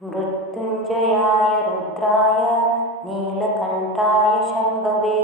मृत्युञ्जयाय रुद्राय नीलकण्ठाय शम्भवे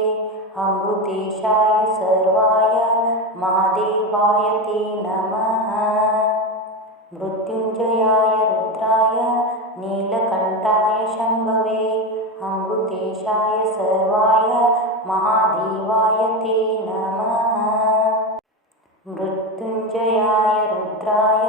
अमृतेशाय सर्वाय महादेवाय ते नमः। मृत्युञ्जयाय रुद्राय नीलकण्ठाय शम्भवे अमृतेशाय सर्वाय महादेवाय ते नमः। मृत्युञ्जयाय रुद्राय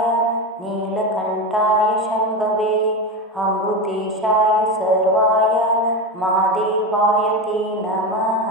नीलकण्ठाय शम्भवे अमृतेशाय सर्वाय महादेवाय ते नमः।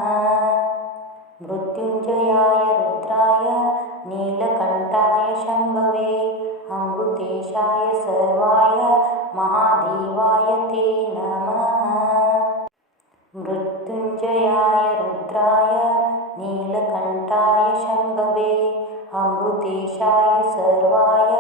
मृत्युञ्जयाय रुद्राय नीलकण्ठाय शम्भवे अमृतेशाय सर्वाय महादेवाय ते नमः। मृत्युञ्जयाय रुद्राय नीलकण्ठाय शम्भवे अमृतेशाय सर्वाय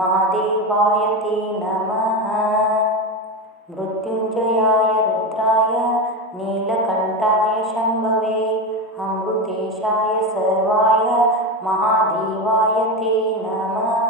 महादेवाय ते नमः। मृत्युञ्जयाय रुद्राय नीलकण्ठाय शम्भवे अमृतेशाय सर्वाय महादेवाय ते नमः।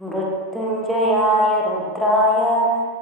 मृत्युञ्जयाय रुद्राय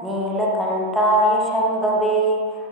नीलकण्ठाय शम्भवे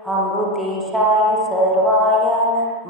अमृतेशाय सर्वाय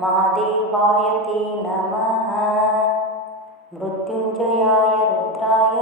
महादेवाय ते नमः। मृत्युञ्जयाय रुद्राय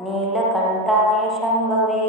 नीलकण्ठाय शम्भवे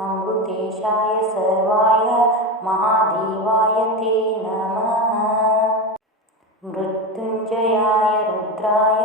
अमृतेशाय सर्वाय महादेवाय ते नमः। मृत्युञ्जयाय रुद्राय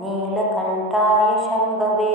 नीलकण्ठाय शम्भवे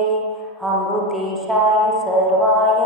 अमृतेशाय सर्वाय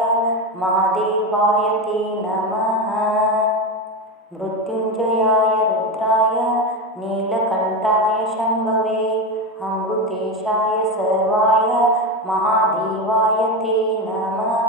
महादेवाय ते नमः। मृत्युञ्जयाय रुद्राय नीलकण्ठाय शम्भवे अमृतेशाय सर्वाय महादेवाय ते नमः।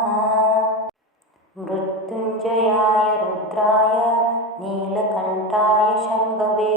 मृत्युञ्जयाय रुद्राय नीलकण्ठाय शम्भवे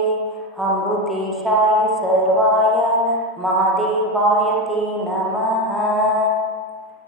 अमृतेशाय सर्वाय महादेवाय ते नमः।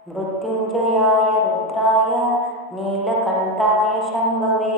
मृत्युञ्जयाय रुद्राय नीलकण्ठाय शम्भवे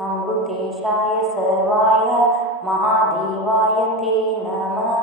अमृतेशाय सर्वाय महादेवाय ते नमः।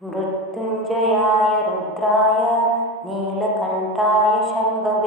मृत्युञ्जयाय रुद्राय नीलकण्ठाय शम्भवे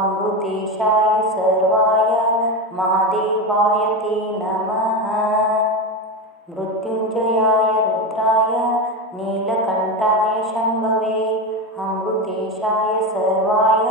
अमृतेशाय सर्वाय महादेवाय ते नमः। मृत्युञ्जयाय रुद्राय नीलकण्ठाय शम्भवे अमृतेशाय सर्वाय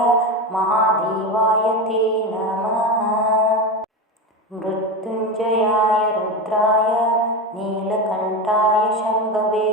महादेवाय ते नमः। मृत्युञ्जयाय रुद्राय नीलकण्ठाय शम्भवे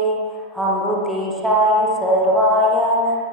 अमृतेशाय सर्वाय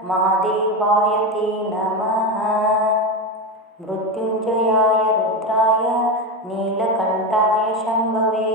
महादेवाय ते नमः। मृत्युञ्जयाय रुद्राय नीलकण्ठाय शम्भवे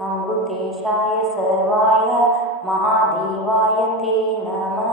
अमृतेशाय सर्वाय महादेवाय ते नमः।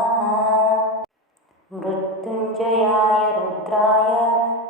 मृत्युञ्जयाय रुद्राय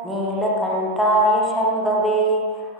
नीलकण्ठाय शम्भवे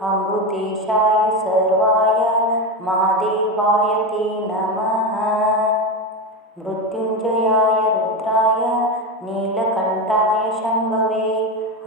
अमृतेशाय सर्वाय महादेवाय ते नमः। मृत्युञ्जयाय रुद्राय नीलकण्ठाय शम्भवे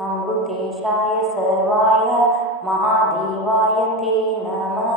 अमृतेशाय सर्वाय महादेवाय ते नमः।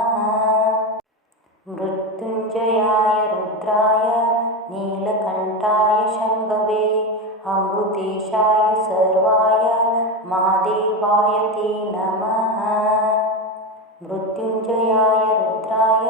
मृत्युञ्जयाय रुद्राय नीलकण्ठाय शम्भवे अमृतेशाय सर्वाय महादेवाय ते नमः। मृत्युञ्जयाय रुद्राय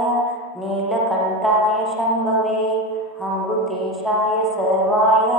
नीलकण्ठाय शम्भवे अमृतेशाय सर्वाय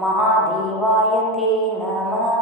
महादेवाय ते नमः।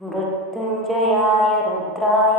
मृत्युञ्जयाय रुद्राय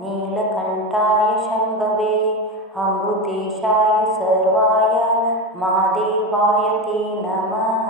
नीलकण्ठाय शम्भवे अमृतेशाय सर्वाय महादेवाय ते नमः।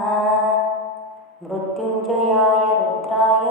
मृत्युञ्जयाय रुद्राय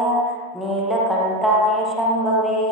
नीलकण्ठाय शम्भवे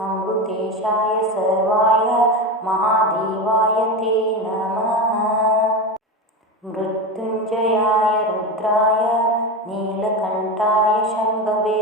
अमृतेशाय सर्वाय महादेवाय ते नमः। मृत्युञ्जयाय रुद्राय नीलकण्ठाय शम्भवे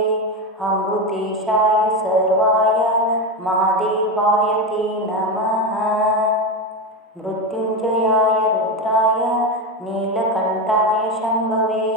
अमृतेशाय सर्वाय महादेवाय ते नमः। मृत्युञ्जयाय रुद्राय नीलकण्ठाय शम्भवे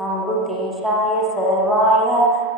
अमृतेशाय सर्वाय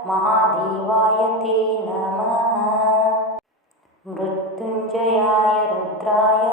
महादेवाय ते नमः। मृत्युञ्जयाय रुद्राय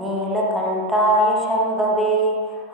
नीलकण्ठाय शम्भवे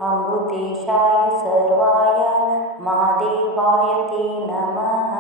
अमृतेशाय सर्वाय महादेवाय ते नमः।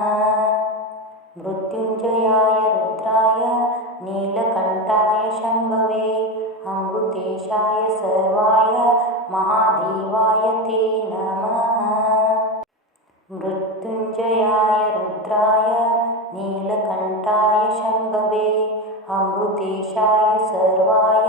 मृत्युञ्जयाय रुद्राय नीलकण्ठाय शम्भवे अमृतेशाय सर्वाय महादेवाय ते नमः। मृत्युञ्जयाय रुद्राय नीलकण्ठाय शम्भवे अमृतेशाय सर्वाय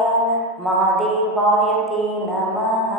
महादेवाय ते नमः।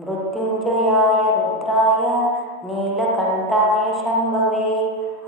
मृत्युञ्जयाय रुद्राय नीलकण्ठाय शम्भवे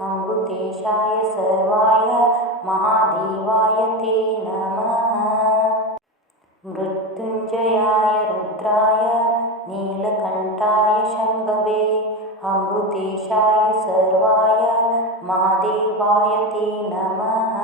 अमृतेशाय सर्वाय महादेवाय ते नमः। मृत्युञ्जयाय रुद्राय नीलकण्ठाय शम्भवे अमृतेशाय सर्वाय महादेवाय ते नमः।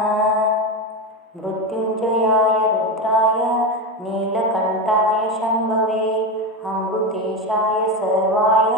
मृत्युञ्जयाय रुद्राय नीलकण्ठाय शम्भवे अमृतेशाय सर्वाय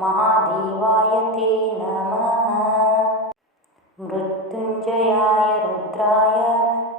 महादेवाय ते नमः। मृत्युञ्जयाय रुद्राय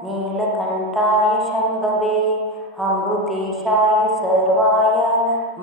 नीलकण्ठाय शम्भवे अमृतेशाय सर्वाय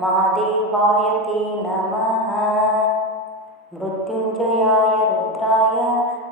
महादेवाय ते नमः। मृत्युञ्जयाय रुद्राय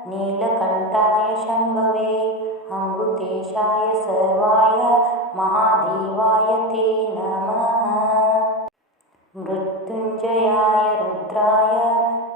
नीलकण्ठाय शम्भवे अमृतेशाय सर्वाय महादेवाय ते नमः। मृत्युञ्जयाय रुद्राय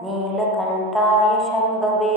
नीलकण्ठाय शम्भवे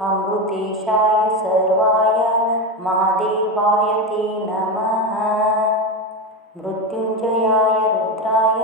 अमृतेशाय सर्वाय महादेवाय ते नमः। मृत्युञ्जयाय रुद्राय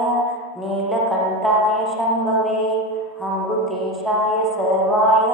नीलकण्ठाय शम्भवे अमृतेशाय सर्वाय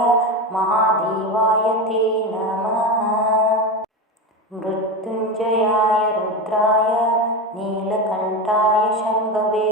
महादेवाय ते नमः। मृत्युञ्जयाय रुद्राय नीलकण्ठाय शम्भवे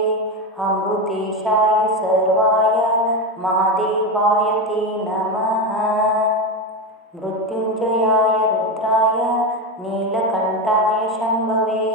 अमृतेशाय सर्वाय महादेवाय ते नमः। मृत्युञ्जयाय रुद्राय नीलकण्ठाय शम्भवे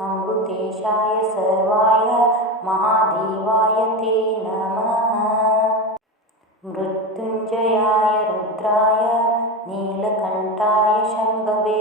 अमृतेशाय सर्वाय महादेवाय ते नमः। मृत्युञ्जयाय रुद्राय नीलकण्ठाय शम्भवे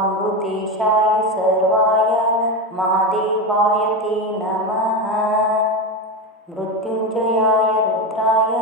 अमृतेशाय सर्वाय महादेवाय ते नमः। मृत्युञ्जयाय रुद्राय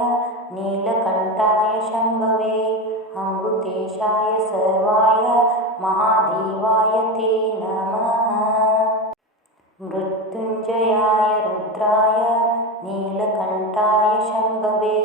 नीलकण्ठाय शम्भवे अमृतेशाय सर्वाय महादेवाय ते नमः। मृत्युञ्जयाय रुद्राय नीलकण्ठाय शम्भवे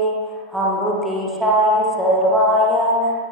अमृतेशाय सर्वाय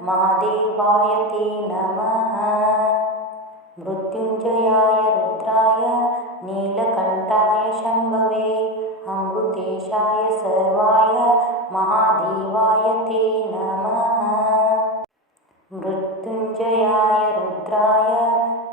महादेवाय ते नमः। मृत्युञ्जयाय रुद्राय नीलकण्ठाय शम्भवे अमृतेशाय सर्वाय महादेवाय ते नमः। मृत्युञ्जयाय रुद्राय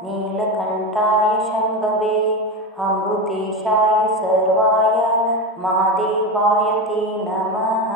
नीलकण्ठाय शम्भवे अमृतेशाय सर्वाय महादेवाय ते नमः।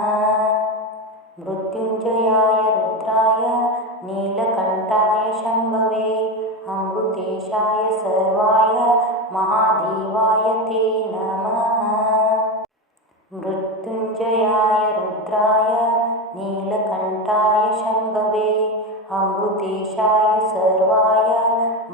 मृत्युञ्जयाय रुद्राय नीलकण्ठाय शम्भवे अमृतेशाय सर्वाय महादेवाय ते नमः। मृत्युञ्जयाय रुद्राय नीलकण्ठाय शम्भवे अमृतेशाय सर्वाय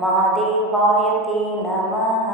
महादेवाय ते नमः।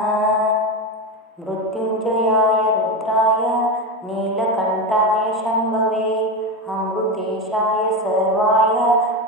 मृत्युञ्जयाय रुद्राय नीलकण्ठाय शम्भवे अमृतेशाय सर्वाय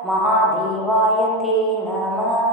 महादेवाय ते नमः।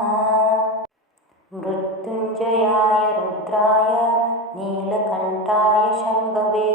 मृत्युञ्जयाय रुद्राय नीलकण्ठाय शम्भवे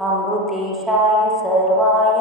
अमृतेशाय सर्वाय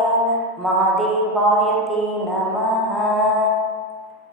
महादेवाय ते नमः।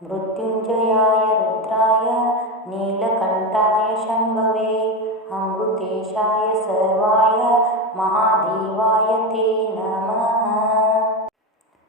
मृत्युञ्जयाय रुद्राय नीलकण्ठाय शम्भवे अमृतेशाय सर्वाय महादेवाय ते नमः।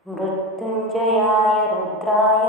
मृत्युञ्जयाय रुद्राय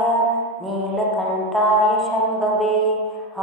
नीलकण्ठाय शम्भवे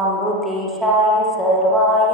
अमृतेशाय सर्वाय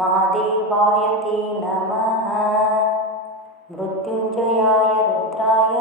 महादेवाय ते नमः। मृत्युञ्जयाय रुद्राय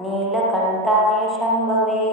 नीलकण्ठाय शम्भवे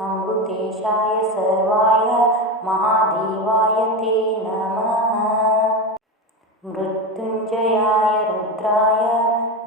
अमृतेशाय सर्वाय महादेवाय ते नमः। मृत्युञ्जयाय रुद्राय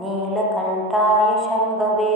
नीलकण्ठाय शम्भवे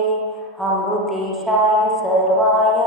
अमृतेशाय सर्वाय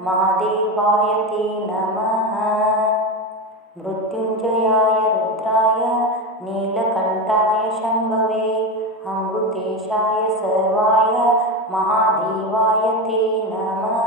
महादेवाय ते नमः। मृत्युञ्जयाय रुद्राय नीलकण्ठाय नीलकण्ठाय शम्भवे अमृतेशाय सर्वाय महादेवाय ते नमः।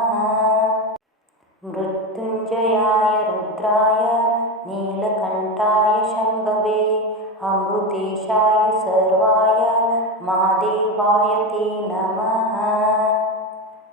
मृत्युञ्जयाय रुद्राय नीलकण्ठाय शम्भवे अमृतेशाय सर्वाय महादेवाय ते नमः।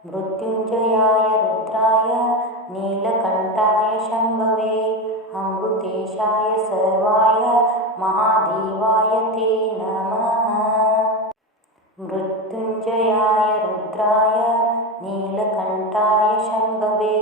मृत्युञ्जयाय रुद्राय नीलकण्ठाय शम्भवे अमृतेशाय सर्वाय महादेवाय ते नमः। मृत्युञ्जयाय रुद्राय नीलकण्ठाय शम्भवे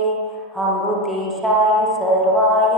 अमृतेशाय सर्वाय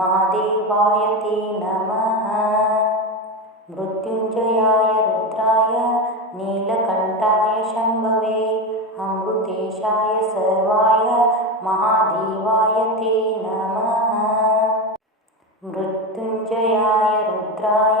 महादेवाय ते नमः। मृत्युञ्जयाय रुद्राय नीलकण्ठाय शम्भवे अमृतेशाय सर्वाय महादेवाय ते नमः। मृत्युञ्जयाय रुद्राय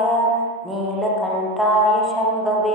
नीलकण्ठाय शम्भवे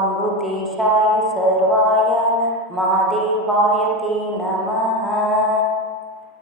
अमृतेशाय सर्वाय महादेवाय ते नमः।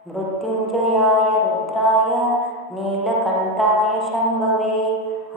मृत्युञ्जयाय रुद्राय नीलकण्ठाय शम्भवे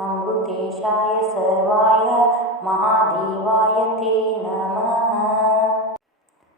अमृतेशाय सर्वाय महादेवाय ते नमः।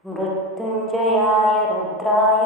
मृत्युञ्जयाय रुद्राय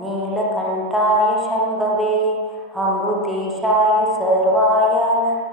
नीलकण्ठाय शम्भवे अमृतेशाय सर्वाय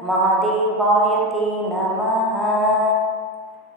महादेवाय ते नमः।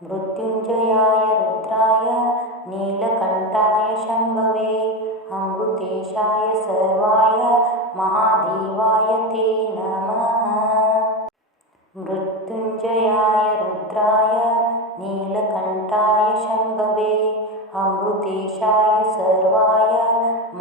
मृत्युञ्जयाय रुद्राय नीलकण्ठाय शम्भवे अमृतेशाय सर्वाय महादेवाय ते नमः। मृत्युञ्जयाय रुद्राय नीलकण्ठाय शम्भवे अमृतेशाय सर्वाय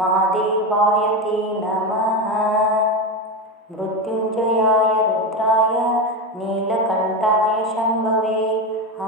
महादेवाय ते नमः। मृत्युञ्जयाय रुद्राय नीलकण्ठाय शम्भवे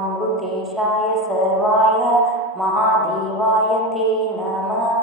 अमृतेशाय सर्वाय महादेवाय ते नमः।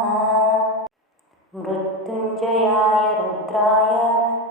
मृत्युञ्जयाय रुद्राय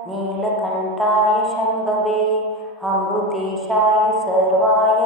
नीलकण्ठाय शम्भवे अमृतेशाय सर्वाय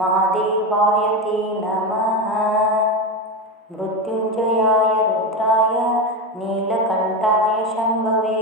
महादेवाय ते नमः। मृत्युञ्जयाय रुद्राय नीलकण्ठाय शम्भवे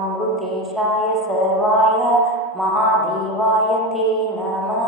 अमृतेशाय सर्वाय महादेवाय ते नमः।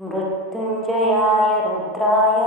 मृत्युञ्जयाय रुद्राय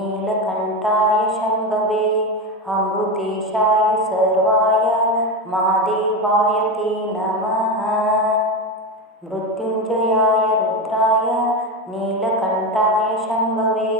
नीलकण्ठाय शम्भवे अमृतेशाय सर्वाय महादेवाय ते नमः। मृत्युञ्जयाय रुद्राय नीलकण्ठाय शम्भवे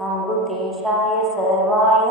अमृतेशाय सर्वाय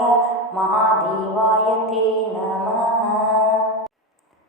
महादेवाय ते नमः।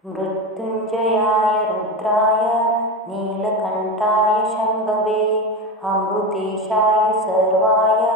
मृत्युञ्जयाय रुद्राय नीलकण्ठाय शम्भवे अमृतेशाय सर्वाय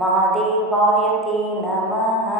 महादेवाय ते नमः।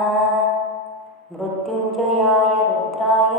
मृत्युञ्जयाय रुद्राय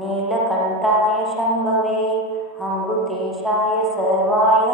नीलकण्ठाय शम्भवे अमृतेशाय सर्वाय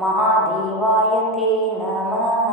महादेवाय ते नमः।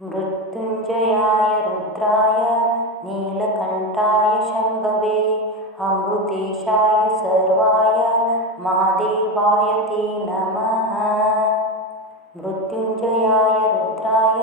मृत्युञ्जयाय रुद्राय नीलकण्ठाय शम्भवे अमृतेशाय सर्वाय महादेवाय ते नमः। मृत्युञ्जयाय रुद्राय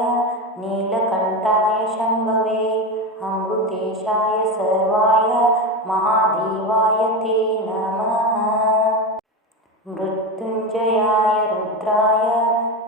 नीलकण्ठाय शम्भवे अमृतेशाय सर्वाय महादेवाय ते नमः। मृत्युञ्जयाय रुद्राय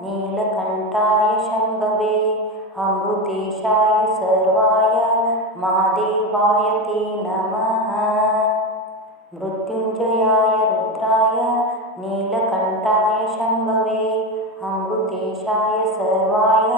नीलकण्ठाय शम्भवे अमृतेशाय सर्वाय महादेवाय ते नमः। मृत्युञ्जयाय रुद्राय नीलकण्ठाय शम्भवे अमृतेशाय सर्वाय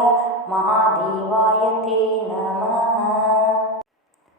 महादेवाय ते नमः।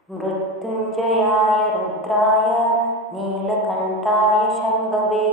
मृत्युञ्जयाय रुद्राय नीलकण्ठाय शम्भवे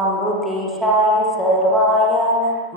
अमृतेशाय सर्वाय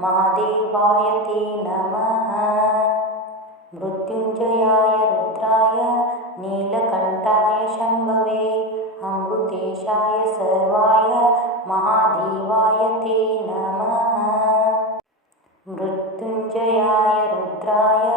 महादेवाय ते नमः। मृत्युञ्जयाय रुद्राय नीलकण्ठाय शम्भवे अमृतेशाय सर्वाय महादेवाय ते नमः। मृत्युञ्जयाय रुद्राय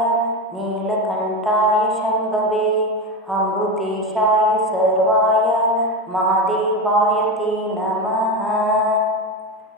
नीलकण्ठाय शम्भवे अमृतेशाय सर्वाय महादेवाय ते नमः।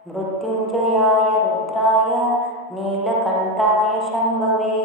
मृत्युञ्जयाय रुद्राय नीलकण्ठाय शम्भवे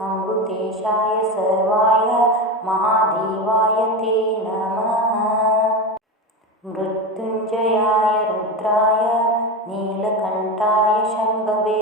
अमृतेशाय सर्वाय महादेवाय ते नमः। मृत्युञ्जयाय रुद्राय नीलकण्ठाय शम्भवे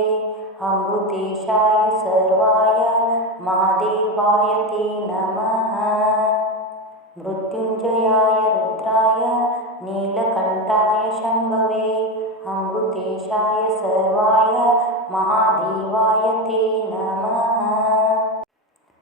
अमृतेशाय सर्वाय महादेवाय ते नमः। मृत्युञ्जयाय रुद्राय नीलकण्ठाय शम्भवे अमृतेशाय सर्वाय महादेवाय ते नमः।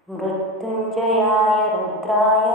मृत्युञ्जयाय रुद्राय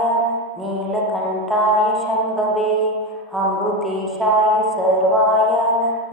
नीलकण्ठाय शम्भवे अमृतेशाय सर्वाय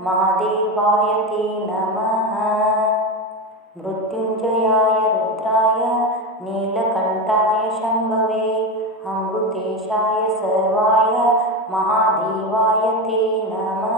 महादेवाय ते नमः। मृत्युञ्जयाय रुद्राय नीलकण्ठाय शम्भवे अमृतेशाय सर्वाय महादेवाय ते नमः।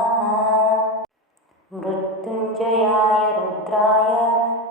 मृत्युञ्जयाय रुद्राय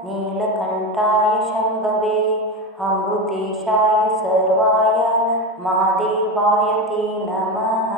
नीलकण्ठाय शम्भवे अमृतेशाय सर्वाय महादेवाय ते नमः।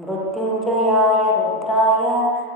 मृत्युञ्जयाय रुद्राय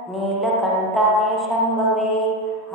नीलकण्ठाय शम्भवे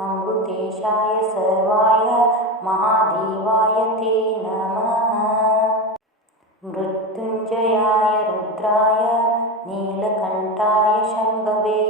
अमृतेशाय सर्वाय महादेवाय ते नमः। मृत्युञ्जयाय रुद्राय नीलकण्ठाय शम्भवे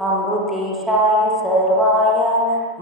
अमृतेशाय सर्वाय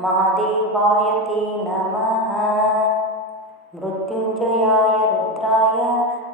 महादेवाय ते नमः। मृत्युञ्जयाय रुद्राय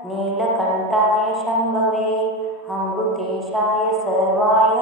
नीलकण्ठाय शम्भवे अमृतेशाय सर्वाय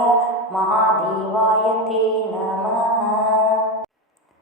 महादेवाय ते नमः।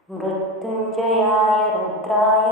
मृत्युञ्जयाय रुद्राय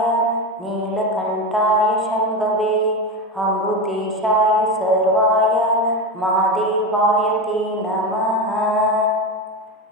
नीलकण्ठाय शम्भवे अमृतेशाय सर्वाय महादेवाय ते नमः।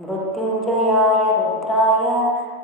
मृत्युञ्जयाय रुद्राय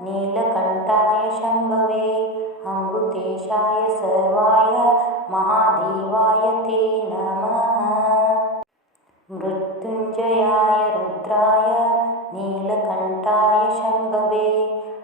नीलकण्ठाय शम्भवे अमृतेशाय सर्वाय महादेवाय ते नमः। मृत्युञ्जयाय रुद्राय नीलकण्ठाय शम्भवे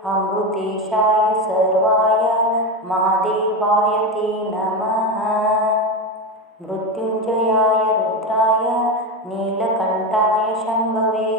अमृतेशाय सर्वाय महादेवाय ते नमः। मृत्युञ्जयाय रुद्राय नीलकण्ठाय शम्भवे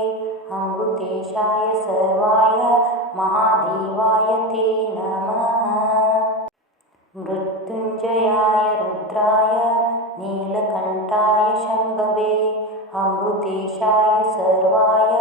अमृतेशाय सर्वाय महादेवाय ते नमः। मृत्युञ्जयाय रुद्राय नीलकण्ठाय शम्भवे अमृतेशाय सर्वाय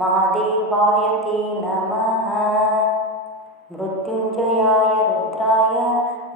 महादेवाय ते नमः। मृत्युञ्जयाय रुद्राय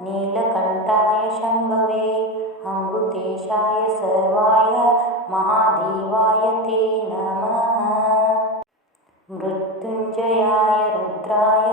नीलकण्ठाय शम्भवे अमृतेशाय सर्वाय महादेवाय ते नमः। मृत्युञ्जयाय रुद्राय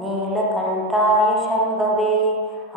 नीलकण्ठाय शम्भवे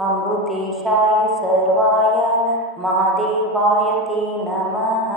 अमृतेशाय सर्वाय महादेवाय ते नमः।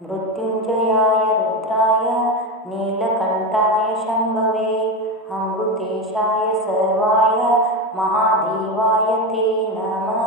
मृत्युञ्जयाय रुद्राय नीलकण्ठाय शम्भवे अमृतेशाय सर्वाय महादेवाय ते नमः।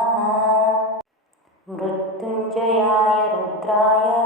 मृत्युञ्जयाय रुद्राय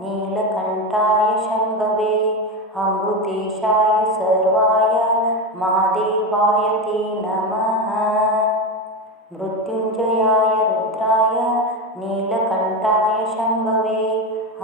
नीलकण्ठाय शम्भवे अमृतेशाय सर्वाय महादेवाय ते नमः। मृत्युञ्जयाय रुद्राय नीलकण्ठाय शम्भवे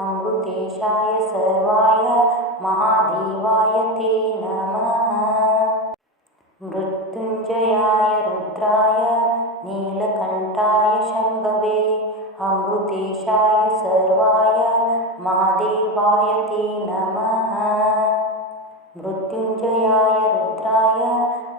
अमृतेशाय सर्वाय महादेवाय ते नमः। मृत्युञ्जयाय रुद्राय नीलकण्ठाय शम्भवे अमृतेशाय सर्वाय महादेवाय ते नमः। मृत्युञ्जयाय रुद्राय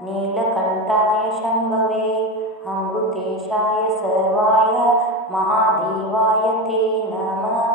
नीलकण्ठाय शम्भवे अमृतेशाय सर्वाय महादेवाय ते नमः।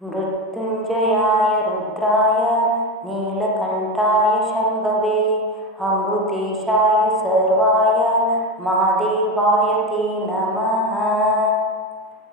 मृत्युञ्जयाय रुद्राय नीलकण्ठाय शम्भवे अमृतेशाय सर्वाय महादेवाय ते नमः।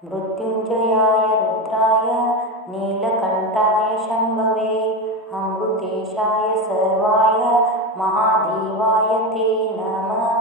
मृत्युञ्जयाय रुद्राय नीलकण्ठाय शम्भवे अमृतेशाय सर्वाय महादेवाय ते नमः।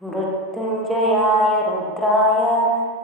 मृत्युञ्जयाय रुद्राय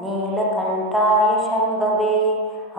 नीलकण्ठाय शम्भवे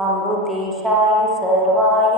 अमृतेशाय सर्वाय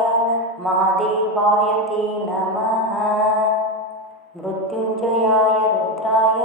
महादेवाय ते नमः। मृत्युञ्जयाय रुद्राय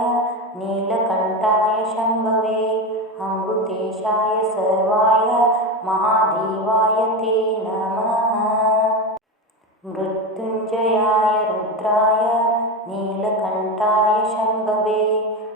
नीलकण्ठाय शम्भवे अमृतेशाय सर्वाय महादेवाय ते नमः। मृत्युञ्जयाय रुद्राय नीलकण्ठाय शम्भवे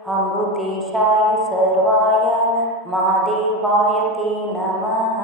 अमृतेशाय सर्वाय महादेवाय ते नमः।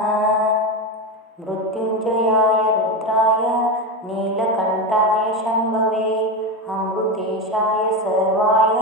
मृत्युञ्जयाय रुद्राय नीलकण्ठाय शम्भवे अमृतेशाय सर्वाय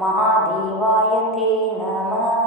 महादेवाय ते नमः।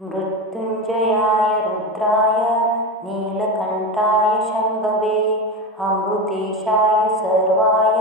मृत्युञ्जयाय रुद्राय नीलकण्ठाय शम्भवे अमृतेशाय सर्वाय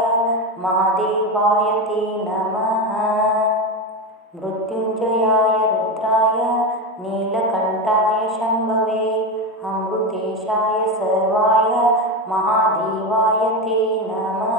महादेवाय ते नमः। मृत्युञ्जयाय रुद्राय नीलकण्ठाय शम्भवे अमृतेशाय सर्वाय महादेवाय ते नमः।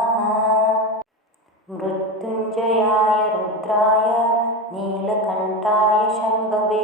मृत्युञ्जयाय रुद्राय नीलकण्ठाय शम्भवे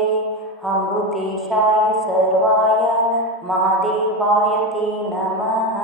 अमृतेशाय सर्वाय महादेवाय ते नमः।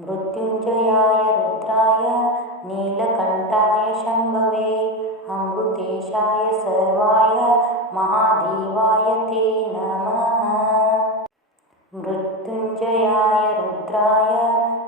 मृत्युञ्जयाय रुद्राय नीलकण्ठाय शम्भवे अमृतेशाय सर्वाय महादेवाय ते नमः। मृत्युञ्जयाय रुद्राय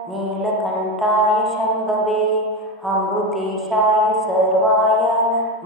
नीलकण्ठाय शम्भवे अमृतेशाय सर्वाय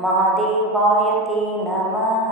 महादेवाय ते नमः।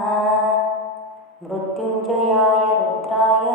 मृत्युञ्जयाय रुद्राय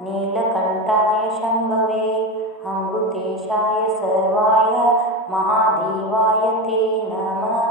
नीलकण्ठाय शम्भवे अमृतेशाय सर्वाय महादेवाय ते नमः।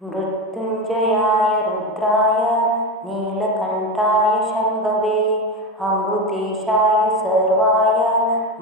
मृत्युञ्जयाय रुद्राय नीलकण्ठाय शम्भवे अमृतेशाय सर्वाय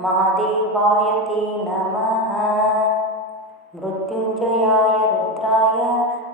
महादेवाय ते नमः। मृत्युञ्जयाय रुद्राय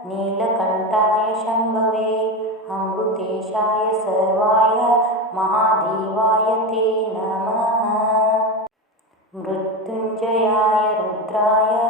नीलकण्ठाय शम्भवे अमृतेशाय सर्वाय महादेवाय ते नमः। मृत्युञ्जयाय रुद्राय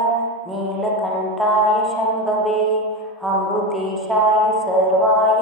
नीलकण्ठाय शम्भवे अमृतेशाय सर्वाय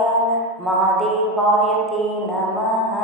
महादेवाय ते नमः।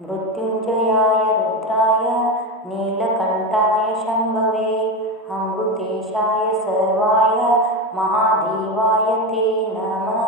मृत्युञ्जयाय रुद्राय नीलकण्ठाय शम्भवे अमृतेशाय सर्वाय महादेवाय ते नमः।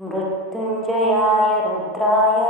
मृत्युञ्जयाय रुद्राय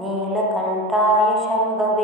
नीलकण्ठाय शम्भवे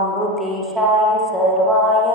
अमृतेशाय सर्वाय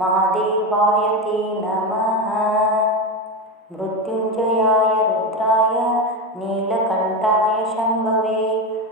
महादेवाय ते नमः। मृत्युञ्जयाय रुद्राय नीलकण्ठाय शम्भवे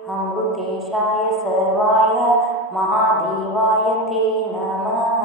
अमृतेशाय सर्वाय महादेवाय ते नमः।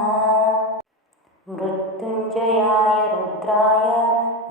मृत्युञ्जयाय रुद्राय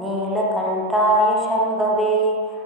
नीलकण्ठाय शम्भवे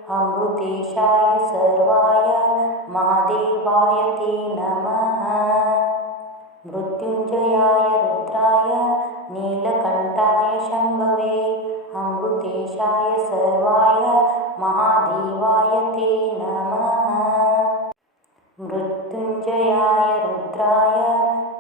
अमृतेशाय सर्वाय महादेवाय ते नमः। मृत्युञ्जयाय रुद्राय नीलकण्ठाय शम्भवे अमृतेशाय सर्वाय महादेवाय ते नमः। मृत्युञ्जयाय रुद्राय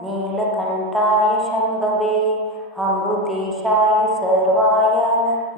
नीलकण्ठाय शम्भवे अमृतेशाय सर्वाय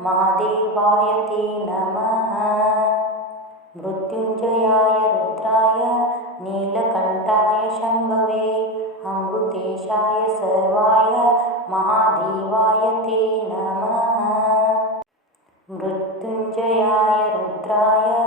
महादेवाय ते नमः। मृत्युञ्जयाय रुद्राय नीलकण्ठाय शम्भवे अमृतेशाय सर्वाय महादेवाय ते नमः। मृत्युञ्जयाय रुद्राय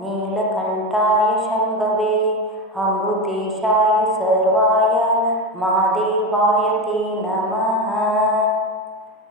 नीलकण्ठाय शम्भवे अमृतेशाय सर्वाय महादेवाय ते नमः।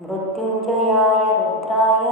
मृत्युञ्जयाय रुद्राय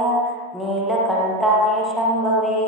नीलकण्ठाय शम्भवे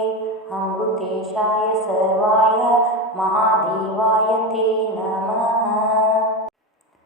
अमृतेशाय सर्वाय महादेवाय ते नमः।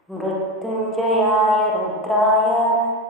मृत्युञ्जयाय रुद्राय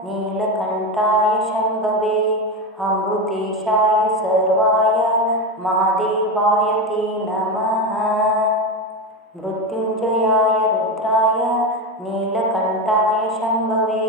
नीलकण्ठाय शम्भवे अमृतेशाय सर्वाय महादेवाय ते नमः। मृत्युञ्जयाय रुद्राय नीलकण्ठाय शम्भवे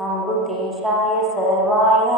अमृतेशाय सर्वाय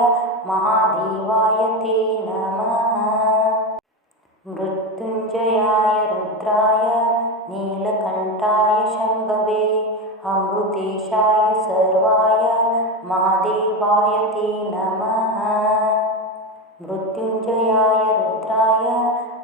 महादेवाय ते नमः। मृत्युञ्जयाय रुद्राय नीलकण्ठाय शम्भवे अमृतेशाय सर्वाय महादेवाय ते नमः। मृत्युञ्जयाय रुद्राय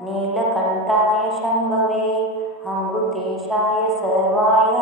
नीलकण्ठाय शम्भवे अमृतेशाय सर्वाय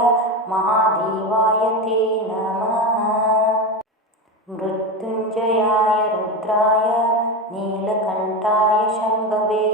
महादेवाय ते नमः। मृत्युञ्जयाय रुद्राय नीलकण्ठाय शम्भवे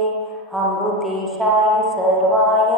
अमृतेशाय सर्वाय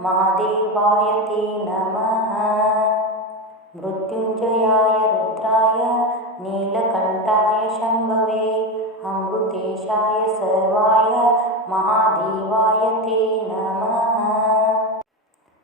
महादेवाय ते नमः। मृत्युञ्जयाय रुद्राय नीलकण्ठाय शम्भवे अमृतेशाय सर्वाय महादेवाय ते नमः।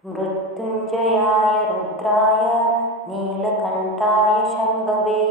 मृत्युञ्जयाय रुद्राय नीलकण्ठाय शम्भवे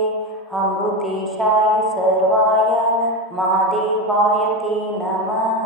अमृतेशाय सर्वाय महादेवाय ते नमः।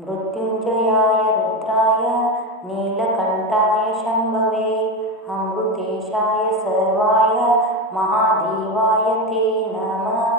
मृत्युञ्जयाय रुद्राय नीलकण्ठाय शम्भवे अमृतेशाय सर्वाय महादेवाय ते नमः।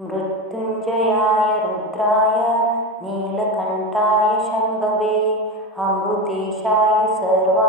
मृत्युञ्जयाय रुद्राय नीलकण्ठाय शम्भवे अमृतेशाय सर्वाय